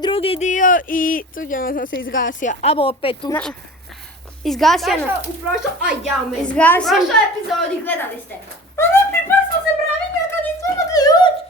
drugi dio i slučajno sam se izgasio. Abo opet tuč. Izgasio nam. U prošloj, u Izgasio. prošloj epizodi gledali ste. Ono pripasao se pravilno kad nismo mogli ući.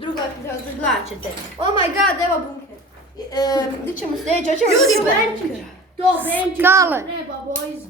Drugo epizodu gledat ćete. Oh my god, evo bunker. Gdje ćemo sljedeći? Ljudi, benčić. To benčić Skale. treba, boys.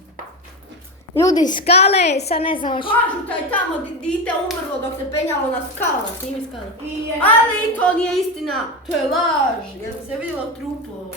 Ljudi, skale, sad ne znam. Kažu da je tamo dite umrlo dok se penjalo na skala, snimi skale. Ali to nije istina, to je laž, jer se vidjelo truplo.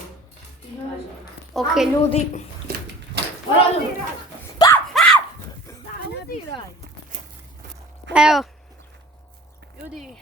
Ok, ljudi. Evo. Ljudi,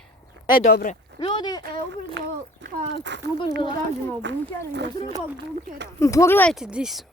Dobro. ljudi, ubrzo dođemo u bunker. Do drugog bunkera. Pogledajte di su.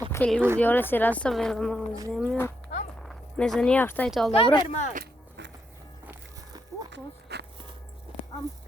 Ok, ljudi, ovdje se rastavila malo zemlja. Ne znam ja šta je to, ali dobro. Kamerman.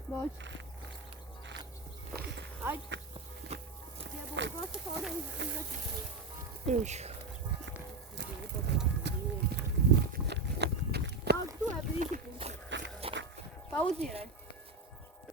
Dođi. Ajde. Jebo, ko se pa ovdje izaći? Iš. A tu je bliži bunker. Pauziraj.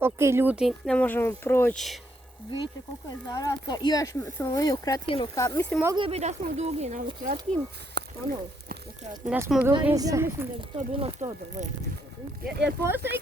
Ok, ljudi, ne možemo proći. Vidite koliko je zaraca i još smo vidio kratkinu mislim mogli bi da smo dugi, ali kratkim, ono, kratkim. Da smo dugi Ja se. mislim da bi to bilo to da bude. Jer postoji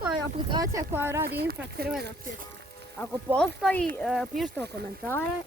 koja aplikacija koja radi infracrveno svjetlo? Ako postoji, pišite u komentare.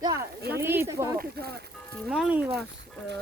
Da, zapišite kako se zove. I molim vas...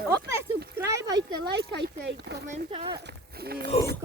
Opet subscribe-ajte, lajkajte i komentar.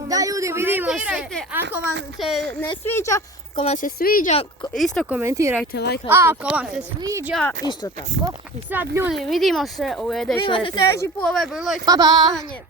Da ljudi, vidimo se. Ako vam se ne sviđa, ako vam se sviđa, isto komentirajte, lajkajte. A ako vam se sviđa, isto tako. I sad ljudi, vidimo se u sljedećoj Vidimo se epizodi. sljedeći put, ovo je bilo Pa, pa. ispitivanje.